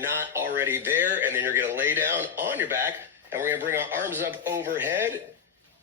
not already there, and then you're going to lay down on your back, and we're going to bring our arms up overhead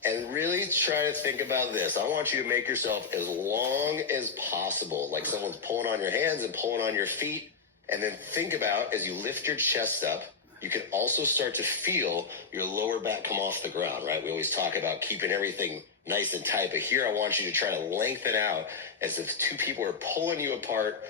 and really try to think about this. I want you to make yourself as long as possible, like someone's pulling on your hands and pulling on your feet, and then think about as you lift your chest up, you can also start to feel your lower back come off the ground, right? We always talk about keeping everything nice and tight, but here I want you to try to lengthen out as if two people are pulling you apart,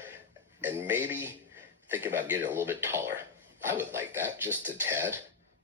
and maybe think about getting a little bit taller. I would like that, just a tad.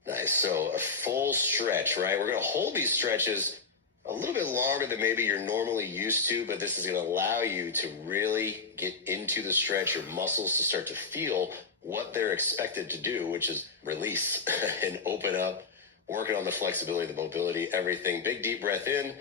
Nice. So a full stretch, right? We're going to hold these stretches a little bit longer than maybe you're normally used to, but this is going to allow you to really get into the stretch, your muscles to start to feel what they're expected to do, which is release and open up, working on the flexibility, the mobility, everything. Big deep breath in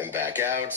and back out.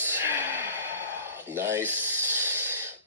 Nice.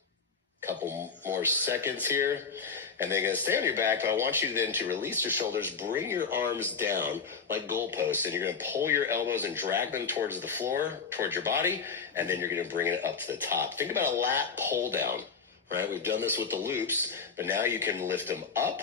Couple more seconds here. And then you're going to stay on your back, but I want you then to release your shoulders, bring your arms down like goalposts, and you're going to pull your elbows and drag them towards the floor, towards your body, and then you're going to bring it up to the top. Think about a lat pull down, right? We've done this with the loops, but now you can lift them up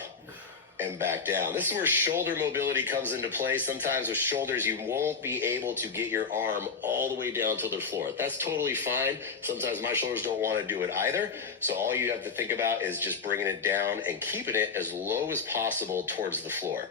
and back down. This is where shoulder mobility comes into play. Sometimes with shoulders, you won't be able to get your arm all the way down to the floor. That's totally fine. Sometimes my shoulders don't want to do it either. So all you have to think about is just bringing it down and keeping it as low as possible towards the floor.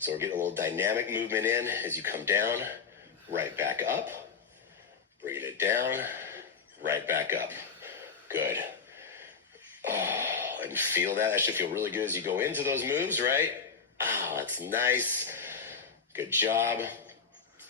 So we're getting a little dynamic movement in as you come down, right back up, bringing it down, right back up. Good. Oh, and feel that. That should feel really good as you go into those moves, right? Oh, that's nice. Good job.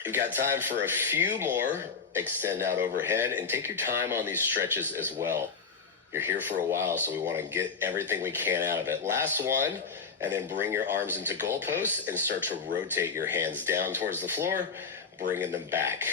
You've got time for a few more. Extend out overhead and take your time on these stretches as well. You're here for a while, so we want to get everything we can out of it. Last one, and then bring your arms into goalposts and start to rotate your hands down towards the floor, bringing them back.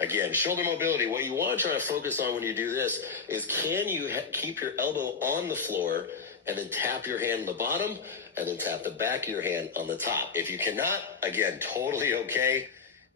Again, shoulder mobility. What you want to try to focus on when you do this is can you keep your elbow on the floor and then tap your hand on the bottom and then tap the back of your hand on the top. If you cannot, again, totally okay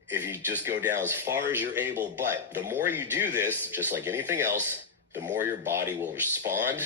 if you just go down as far as you're able. But the more you do this, just like anything else, the more your body will respond,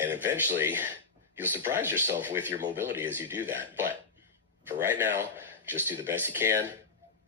and eventually you'll surprise yourself with your mobility as you do that. But for right now, just do the best you can.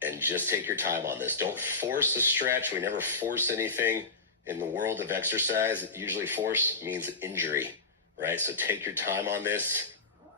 And just take your time on this. Don't force a stretch. We never force anything in the world of exercise. Usually force means injury, right? So take your time on this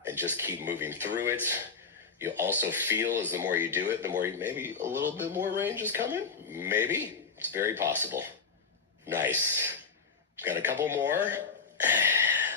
and just keep moving through it. You'll also feel as the more you do it, the more you, maybe a little bit more range is coming. Maybe. It's very possible. Nice. Got a couple more.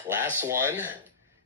Last one.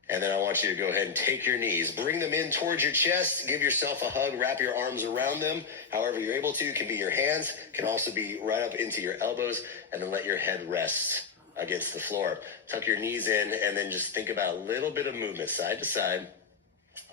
And then I want you to go ahead and take your knees. Bring them in towards your chest. Give yourself a hug. Wrap your arms around them. However you're able to. It can be your hands. It can also be right up into your elbows. And then let your head rest against the floor. Tuck your knees in and then just think about a little bit of movement side to side.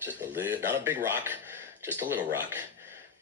Just a little, not a big rock, just a little rock.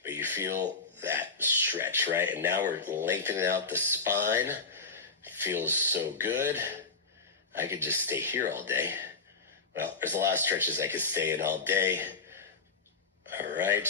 But you feel that stretch, right? And now we're lengthening out the spine. Feels so good. I could just stay here all day. Well, there's a lot of stretches I could stay in all day. All right.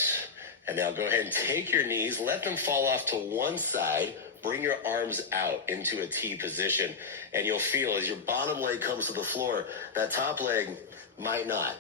And now go ahead and take your knees. Let them fall off to one side. Bring your arms out into a T position. And you'll feel as your bottom leg comes to the floor, that top leg might not.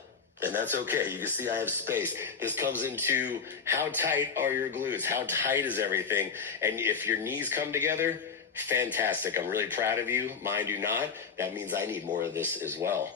And that's okay. You can see I have space. This comes into how tight are your glutes? How tight is everything? And if your knees come together, fantastic. I'm really proud of you. Mine do not. That means I need more of this as well.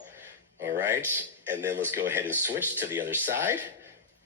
All right, and then let's go ahead and switch to the other side.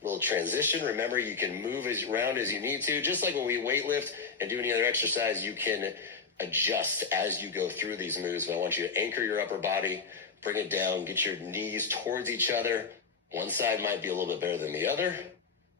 Little transition. Remember, you can move around as you need to. Just like when we weightlift and do any other exercise, you can adjust as you go through these moves. But I want you to anchor your upper body, bring it down, get your knees towards each other. One side might be a little bit better than the other.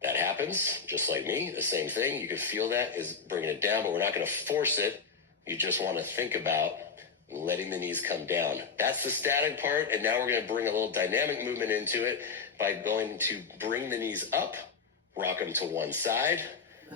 That happens, just like me. The same thing. You can feel that is bringing it down, but we're not going to force it. You just want to think about letting the knees come down. That's the static part, and now we're going to bring a little dynamic movement into it by going to bring the knees up, rock them to one side,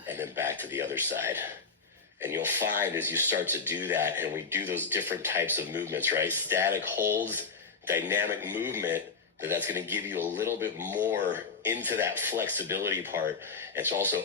and then back to the other side. And you'll find as you start to do that, and we do those different types of movements, right? Static holds, dynamic movement, that's going to give you a little bit more into that flexibility part. And it's also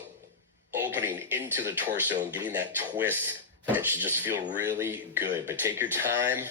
opening into the torso and getting that twist. It should just feel really good. But take your time.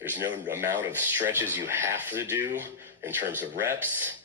There's no amount of stretches you have to do in terms of reps.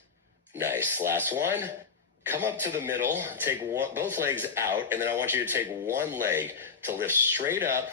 Nice. Last one. Come up to the middle, take both legs out, and then I want you to take one leg to lift straight up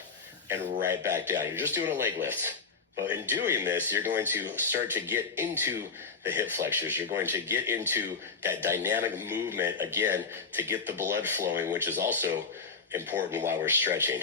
and right back down. You're just doing a leg lift. But in doing this, you're going to start to get into the hip flexors. You're going to get into that dynamic movement, again, to get the blood flowing, which is also important while we're stretching.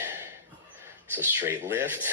So straight lift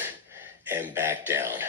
and back down.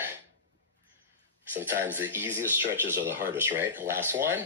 Sometimes the easiest stretches are the hardest, right? Last one.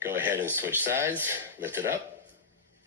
Go ahead and switch sides. Lift it up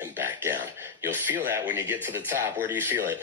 and back down. You'll feel that when you get to the top. Where do you feel it?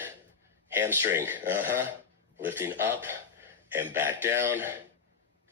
Hamstring. Lifting up and back down.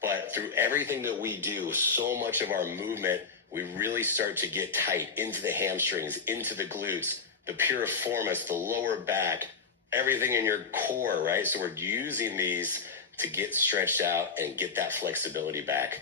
But through everything that we do, so much of our movement, we really start to get tight into the hamstrings, into the glutes, the piriformis, the lower back, everything in your core, right? So we're using these to get stretched out and get that flexibility back.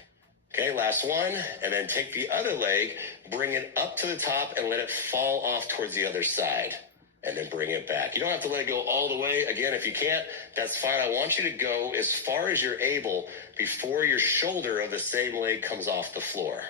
Okay, last one, and then take the other leg, bring it up to the top and let it fall off towards the other side, and then bring it back. You don't have to let it go all the way. Again, if you can't, that's fine. I want you to go as far as you're able before your shoulder of the same leg comes off the floor.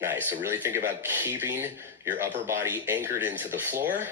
Nice. So really think about keeping your upper body anchored into the floor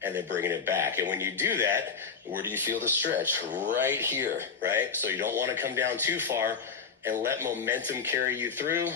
and then bringing it back. And when you do that, where do you feel the stretch? Right here, right? So you don't want to come down too far and let momentum carry you through.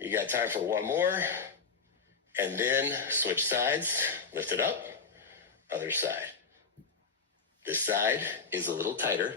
You got time for one more. And then switch sides, lift it up, other side. This side is a little tighter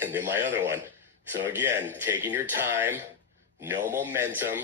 than my other one. So again, taking your time, no momentum,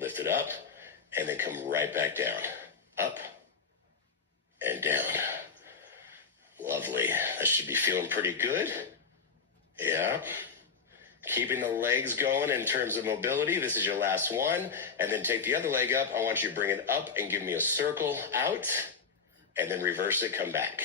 lift it up, and then come right back down. Up and down. Lovely. I should be feeling pretty good. Yeah. Keeping the legs going in terms of mobility. This is your last one. And then take the other leg up. I want you to bring it up and give me a circle out. And then reverse it, come back.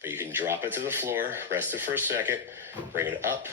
But you can drop it to the floor, rest it for a second, bring it up,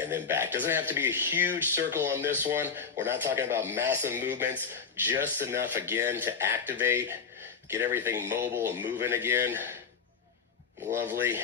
and then back. Doesn't have to be a huge circle on this one. We're not talking about massive movements. Just enough, again, to activate, get everything mobile and moving again. Lovely.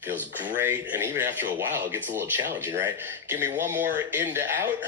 Feels great, and even after a while, it gets a little challenging, right? Give me one more in to out,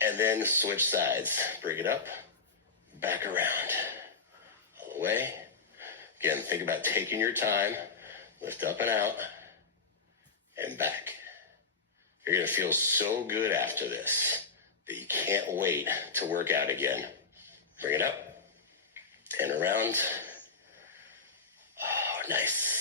and then switch sides. Bring it up, back around, all the way. Again, think about taking your time, lift up and out, and back. You're going to feel so good after this that you can't wait to work out again. Bring it up and around. Oh, nice.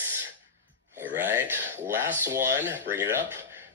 All right, last one, bring it up,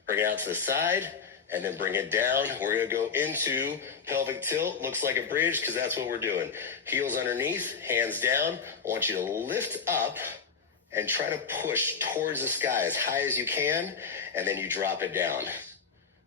bring it out to the side, and then bring it down. We're gonna go into pelvic tilt. Looks like a bridge because that's what we're doing. Heels underneath, hands down. I want you to lift up and try to push towards the sky as high as you can, and then you drop it down.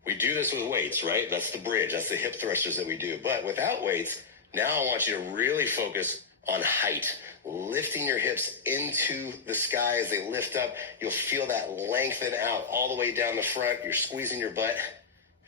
We do this with weights, right? That's the bridge, that's the hip thrusters that we do. But without weights, now I want you to really focus on height. Lifting your hips into the sky as they lift up. You'll feel that lengthen out all the way down the front. You're squeezing your butt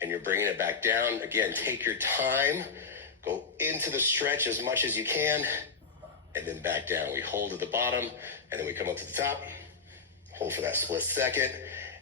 and you're bringing it back down. Again, take your time. Go into the stretch as much as you can and then back down. We hold at the bottom and then we come up to the top. Hold for that split second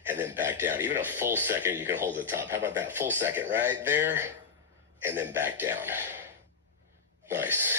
and then back down. Even a full second you can hold at the top. How about that? Full second right there and then back down. Nice.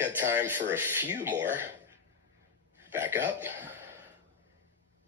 Got time for a few more. Back up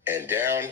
and down.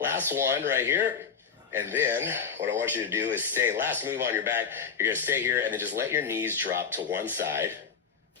Last one right here. And then what I want you to do is stay. Last move on your back. You're going to stay here and then just let your knees drop to one side.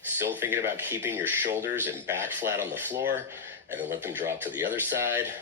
Still thinking about keeping your shoulders and back flat on the floor. And then let them drop to the other side.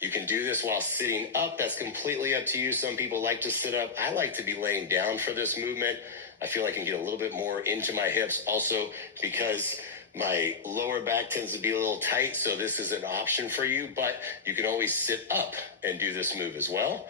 You can do this while sitting up. That's completely up to you. Some people like to sit up. I like to be laying down for this movement. I feel I can get a little bit more into my hips also because my lower back tends to be a little tight, so this is an option for you, but you can always sit up and do this move as well.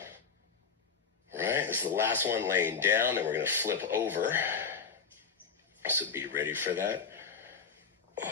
All right, this is the last one, laying down, and we're going to flip over. So be ready for that. Oh,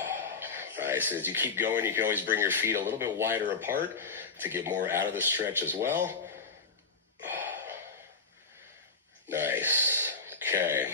nice. As you keep going, you can always bring your feet a little bit wider apart to get more out of the stretch as well. Oh, nice. Okay,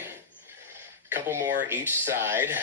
a couple more each side,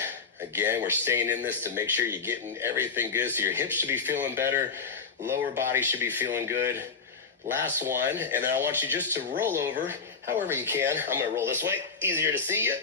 Again, we're staying in this to make sure you're getting everything good. So your hips should be feeling better. Lower body should be feeling good. Last one, and then I want you just to roll over however you can. I'm going to roll this way, easier to see you.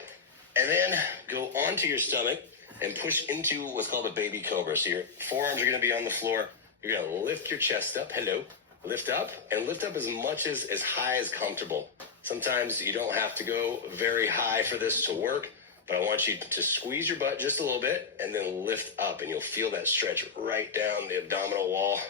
And then go onto your stomach and push into what's called a baby cobra. So your forearms are going to be on the floor. You're going to lift your chest up. Hello. Lift up, and lift up as much as high as comfortable. Sometimes you don't have to go very high for this to work, but I want you to squeeze your butt just a little bit and then lift up, and you'll feel that stretch right down the abdominal wall.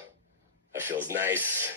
That feels nice.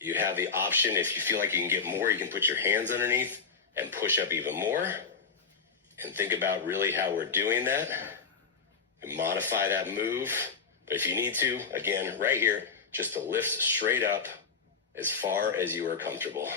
You have the option, if you feel like you can get more, you can put your hands underneath and push up even more. And think about really how we're doing that. And modify that move. But if you need to, again, right here, just to lift straight up as far as you are comfortable.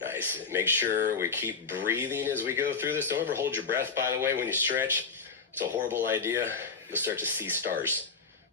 Nice. Make sure we keep breathing as we go through this. Don't ever hold your breath, by the way, when you stretch. It's a horrible idea. You'll start to see stars.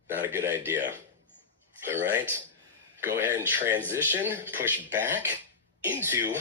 Not a good idea. All right. Go ahead and transition. Push back into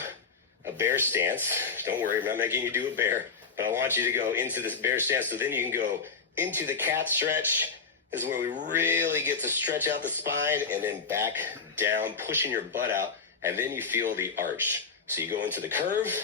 a bear stance. Don't worry, I'm not making you do a bear, but I want you to go into this bear stance so then you can go into the cat stretch. This is where we really get to stretch out the spine and then back down, pushing your butt out, and then you feel the arch. So you go into the curve.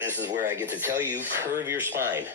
This is where I get to tell you, curve your spine.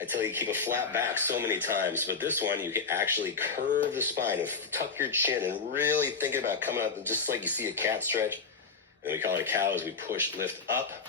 I tell you, keep a flat back so many times, but this one, you can actually curve the spine and tuck your chin and really think about coming up, just like you see a cat stretch. And we call it a cow as we push, lift up,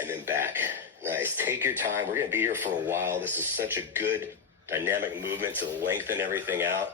and then back. Nice. Take your time. We're going to be here for a while. This is such a good dynamic movement to lengthen everything out.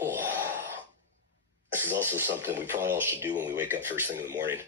Oh. This is also something we probably all should do when we wake up first thing in the morning,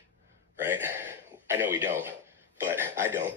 right? I know we don't. But I don't.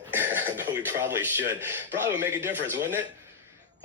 But we probably should. Probably would make a difference, wouldn't it?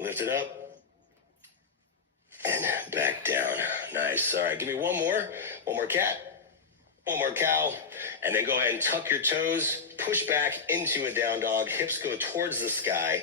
Lift it up. And back down. Nice. All right, give me one more. One more cat. One more cow. And then go ahead and tuck your toes. Push back into a down dog. Hips go towards the sky.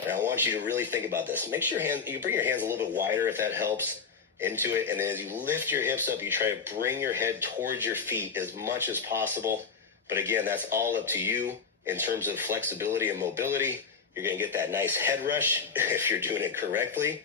And I want you to really think about this. Make sure you can bring your hands a little bit wider if that helps into it. And then as you lift your hips up, you try to bring your head towards your feet as much as possible. But again, that's all up to you in terms of flexibility and mobility. You're going to get that nice head rush if you're doing it correctly.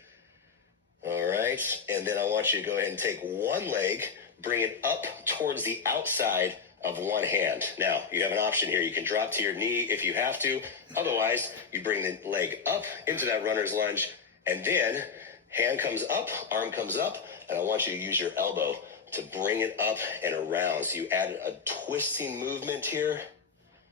All right. And then I want you to go ahead and take one leg, bring it up towards the outside of one hand. Now, you have an option here. You can drop to your knee if you have to. Otherwise, you bring the leg up into that runner's lunge, and then hand comes up, arm comes up, and I want you to use your elbow to bring it up and around. So you add a twisting movement here.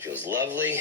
Feels lovely.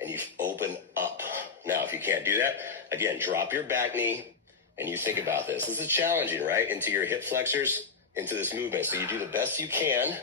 And you open up. Now, if you can't do that, again, drop your back knee and you think about this. This is challenging, right? Into your hip flexors, into this movement. So you do the best you can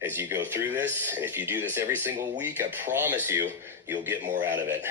as you go through this. And if you do this every single week, I promise you, you'll get more out of it.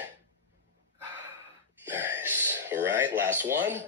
Nice. All right, last one.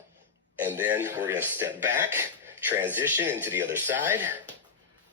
And then we're going to step back. Transition into the other side.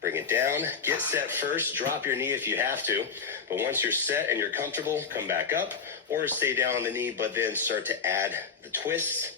Bring it down. Get set first. Drop your knee if you have to. But once you're set and you're comfortable, come back up or stay down on the knee, but then start to add the twist.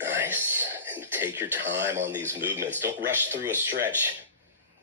Nice. And take your time on these movements. Don't rush through a stretch.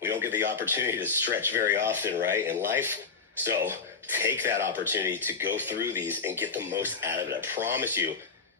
We don't get the opportunity to stretch very often, right, in life? So take that opportunity to go through these and get the most out of it. I promise you,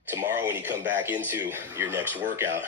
tomorrow when you come back into your next workout,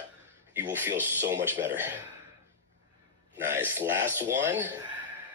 you will feel so much better. Nice. Last one.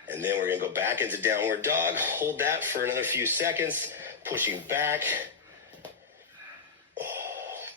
And then we're going to go back into downward dog. Hold that for another few seconds. Pushing back.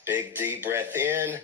Big deep breath in.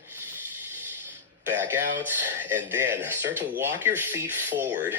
Back out. And then start to walk your feet forward.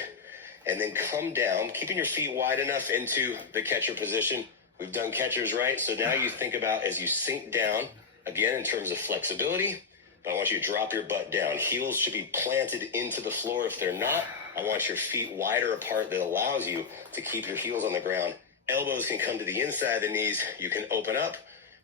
And then come down, keeping your feet wide enough into the catcher position. We've done catchers, right? So now you think about as you sink down, again, in terms of flexibility, but I want you to drop your butt down. Heels should be planted into the floor. If they're not, I want your feet wider apart that allows you to keep your heels on the ground. Elbows can come to the inside of the knees. You can open up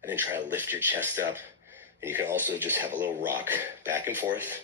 and then try to lift your chest up. And you can also just have a little rock back and forth.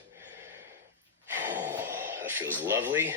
That feels lovely.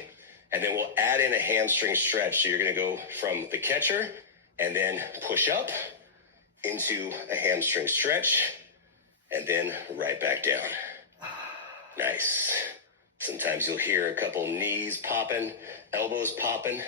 And then we'll add in a hamstring stretch. So you're going to go from the catcher and then push up into a hamstring stretch, and then right back down. Nice. Sometimes you'll hear a couple knees popping, elbows popping.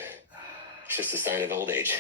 It's just a sign of old age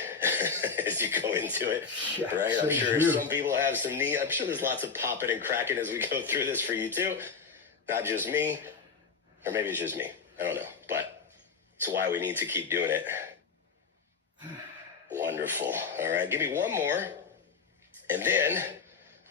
as you go into it, Yeah, right? so I'm sure true. some people have some knee. I'm sure there's lots of popping and cracking as we go through this for you too. Not just me, or maybe it's just me. I don't know, but it's why we need to keep doing it. Wonderful. All right, give me one more. And then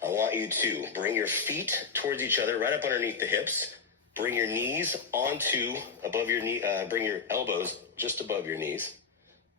I want you to bring your feet towards each other, right up underneath the hips. Bring your knees onto above your knee, bring your elbows just above your knees.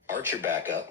Arch your back up,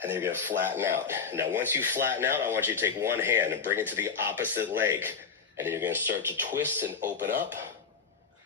and then you're going to flatten out. Now, once you flatten out, I want you to take one hand and bring it to the opposite leg. And then you're going to start to twist and open up.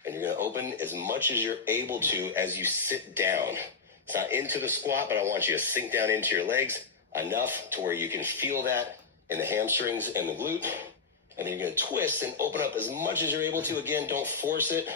And you're going to open as much as you're able to as you sit down. It's not into the squat, but I want you to sink down into your legs enough to where you can feel that in the hamstrings and the glute. And then you're going to twist and open up as much as you're able to. Again, don't force it.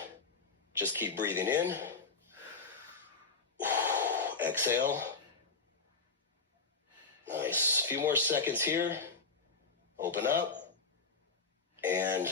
Just keep breathing in. Exhale. Nice. A few more seconds here. Open up. And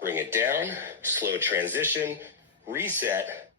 bring it down. Slow transition. Reset.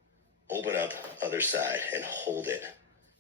Open up other side and hold it.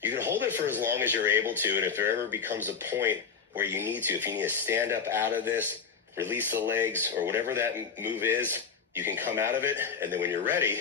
You can hold it for as long as you're able to. And if there ever becomes a point where you need to, if you need to stand up out of this, release the legs, or whatever that move is, you can come out of it. And then when you're ready,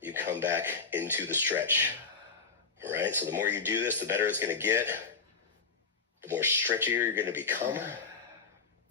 you come back into the stretch. All right, so the more you do this, the better it's going to get. The more stretchier you're going to become.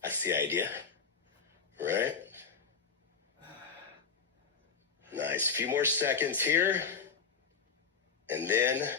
That's the idea. Right? Nice. A few more seconds here. And then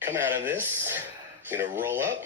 come out of this. You're going to roll up,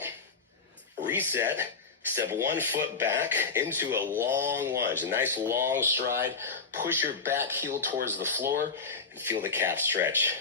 reset, step one foot back into a long lunge, a nice long stride. Push your back heel towards the floor and feel the calf stretch.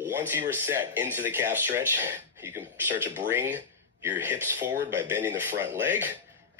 Once you are set into the calf stretch, you can start to bring your hips forward by bending the front leg,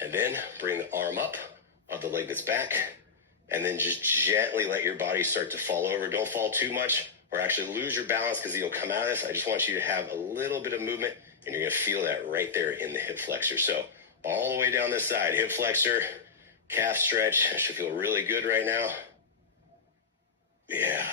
and then bring the arm up of the leg that's back, and then just gently let your body start to fall over. Don't fall too much or actually lose your balance because you'll come out of this. I just want you to have a little bit of movement, and you're going to feel that right there in the hip flexor. So all the way down this side, hip flexor, calf stretch. It should feel really good right now. Yeah.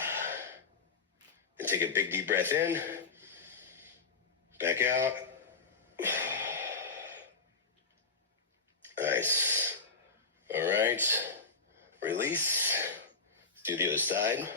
And take a big deep breath in, back out. Nice. All right. Release. Do the other side.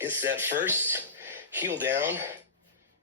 Get set first. Heel down.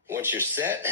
Once you're set,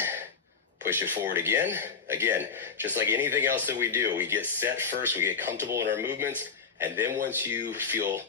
push it forward again. Again, just like anything else that we do, we get set first, we get comfortable in our movements, and then once you feel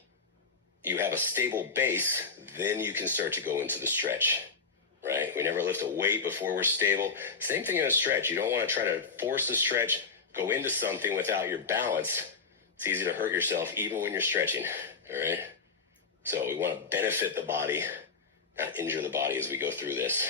you have a stable base, then you can start to go into the stretch, right? We never lift a weight before we're stable. Same thing in a stretch. You don't want to try to force the stretch, go into something without your balance. It's easy to hurt yourself even when you're stretching, all right? So we want to benefit the body, not injure the body as we go through this.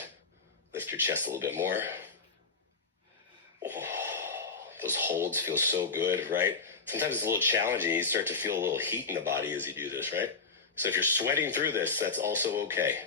Lift your chest a little bit more. Oh, those holds feel so good, right? Sometimes it's a little challenging. You start to feel a little heat in the body as you do this, right? So if you're sweating through this, that's also okay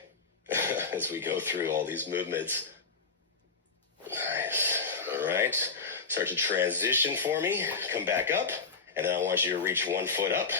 as we go through all these movements. Nice. All right. Start to transition for me. Come back up. And then I want you to reach one foot up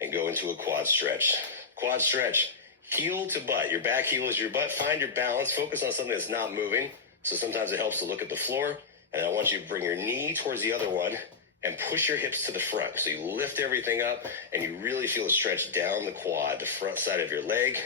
and go into a quad stretch. Quad stretch. Heel to butt. Your back heel is your butt. Find your balance. Focus on something that's not moving. So sometimes it helps to look at the floor. And I want you to bring your knee towards the other one and push your hips to the front. So you lift everything up and you really feel a stretch down the quad, the front side of your leg.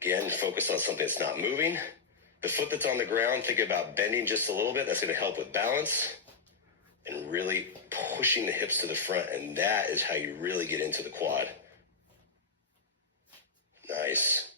Again, focus on something that's not moving. The foot that's on the ground, think about bending just a little bit. That's going to help with balance and really pushing the hips to the front. And that is how you really get into the quad. Nice.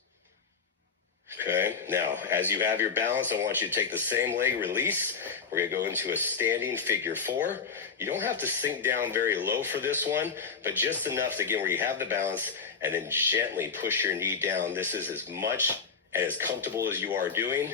Okay, now, as you have your balance, I want you to take the same leg, release. We're going to go into a standing figure four. You don't have to sink down very low for this one, but just enough, again, where you have the balance, and then gently push your knee down. This is as much and as comfortable as you are doing,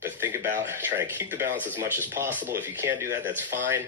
but think about trying to keep the balance as much as possible. If you can't do that, that's fine,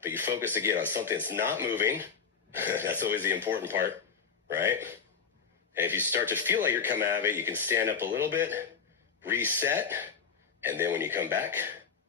but you focus, again, on something that's not moving. That's always the important part, right? And if you start to feel like you're coming out of it, you can stand up a little bit, reset, and then when you come back,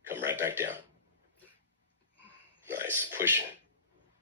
come right back down. Nice. Push.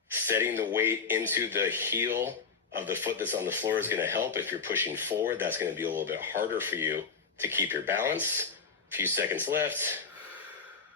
Setting the weight into the heel of the foot that's on the floor is going to help. If you're pushing forward, that's going to be a little bit harder for you to keep your balance. A few seconds left.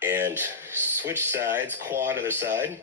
And switch sides, quad other side.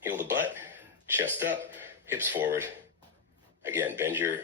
Heel the butt, chest up, hips forward. Again, bend your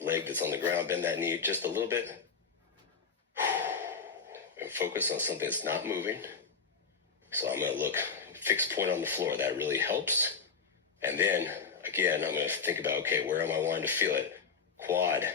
leg that's on the ground, bend that knee just a little bit. And focus on something that's not moving. So I'm going to look fixed point on the floor. That really helps. And then, again, I'm going to think about, okay, where am I wanting to feel it? Quad,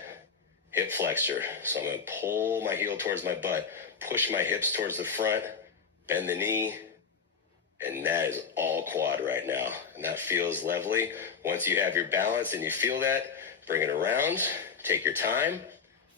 hip flexor. So I'm going to pull my heel towards my butt, push my hips towards the front, bend the knee, and that is all quad right now. And that feels lovely. Once you have your balance and you feel that, bring it around, take your time,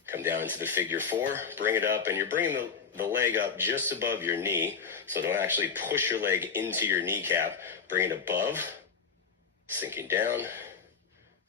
come down into the figure four, bring it up, and you're bringing the leg up just above your knee. So don't actually push your leg into your kneecap. Bring it above, sinking down.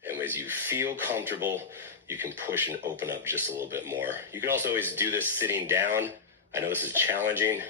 And as you feel comfortable, you can push and open up just a little bit more. You can also always do this sitting down. I know this is challenging.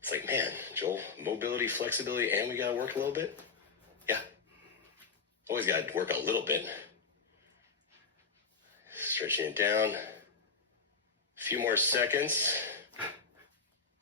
It's like, man, Joel, mobility, flexibility, and we got to work a little bit? Yeah. Always got to work a little bit. Stretching it down. A few more seconds.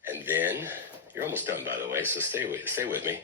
And then, you're almost done, by the way, so stay with me.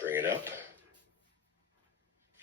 Bring it up.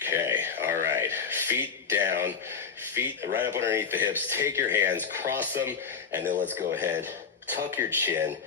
Okay, all right. Feet down, feet right up underneath the hips. Take your hands, cross them, and then let's go ahead. Tuck your chin,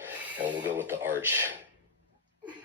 and we'll go with the arch.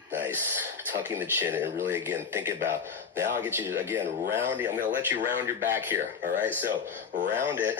Nice. Tucking the chin, and really, again, think about, now I'll get you to, again, rounding. I'm going to let you round your back here, all right? So round it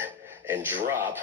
and drop.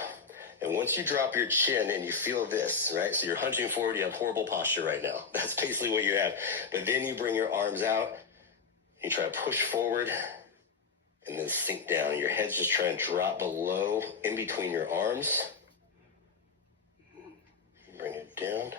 And once you drop your chin and you feel this, right? So you're hunching forward, you have horrible posture right now. That's basically what you have. But then you bring your arms out, you try to push forward, and then sink down. Your head's just trying to drop below, in between your arms. Bring it down.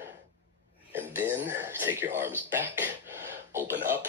And then take your arms back, open up.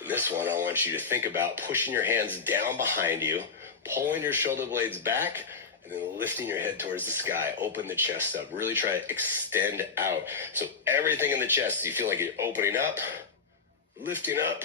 And this one, I want you to think about pushing your hands down behind you, pulling your shoulder blades back, and then lifting your head towards the sky. Open the chest up. Really try to extend out. So everything in the chest, you feel like you're opening up, lifting up.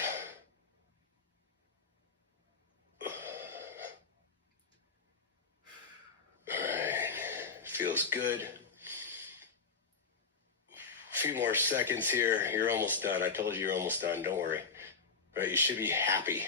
All right. Feels good. A few more seconds here. You're almost done. I told you you're almost done. Don't worry. Right? You should be happy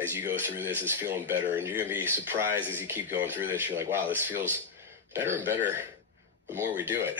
as you go through this. It's feeling better, and you're going to be surprised as you keep going through this. You're like, wow, this feels better and better the more we do it.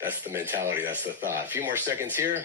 That's the mentality. That's the thought. A few more seconds here,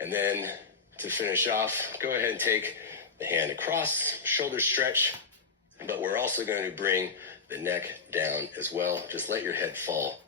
and then to finish off, go ahead and take the hand across, shoulder stretch, but we're also going to bring the neck down as well. Just let your head fall.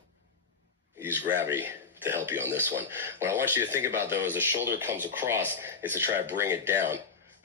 Use gravity to help you on this one. What I want you to think about, though, as the shoulder comes across, is to try to bring it down.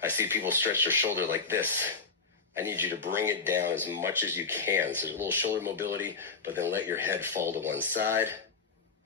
I see people stretch their shoulder like this. I need you to bring it down as much as you can. So there's a little shoulder mobility, but then let your head fall to one side.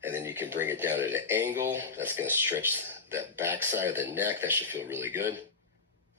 And then you can bring it down at an angle. That's going to stretch that back side of the neck. That should feel really good.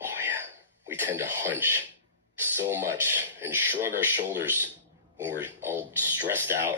Oh, yeah. We tend to hunch so much and shrug our shoulders when we're all stressed out,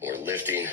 when we're lifting,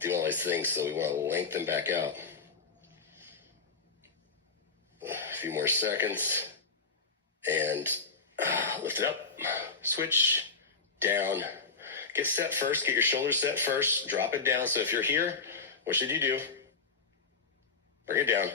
doing all these things. So we want to lengthen back out. A few more seconds. And lift it up. Switch. Down. Get set first. Get your shoulders set first. Drop it down. So if you're here, what should you do? Bring it down.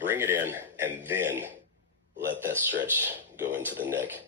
Bring it in. And then let that stretch go into the neck.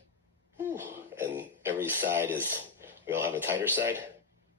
Whew. And every side is, we all have a tighter side.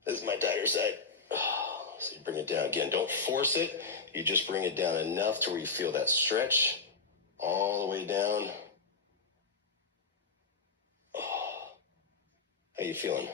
This is my tighter side. So you bring it down. Again, don't force it. You just bring it down enough to where you feel that stretch all the way down. Oh. How you feeling?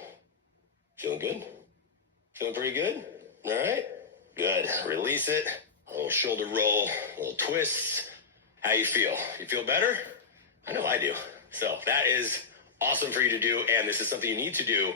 Feeling good? Feeling pretty good? All right. Good. Release it. A little shoulder roll, a little twist. How you feel? You feel better? I know I do. So that is awesome for you to do, and this is something you need to do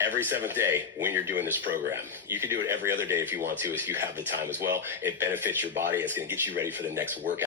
every seventh day when you're doing this program. You can do it every other day if you want to, if you have the time as well. It benefits your body. It's going to get you ready for the next workout.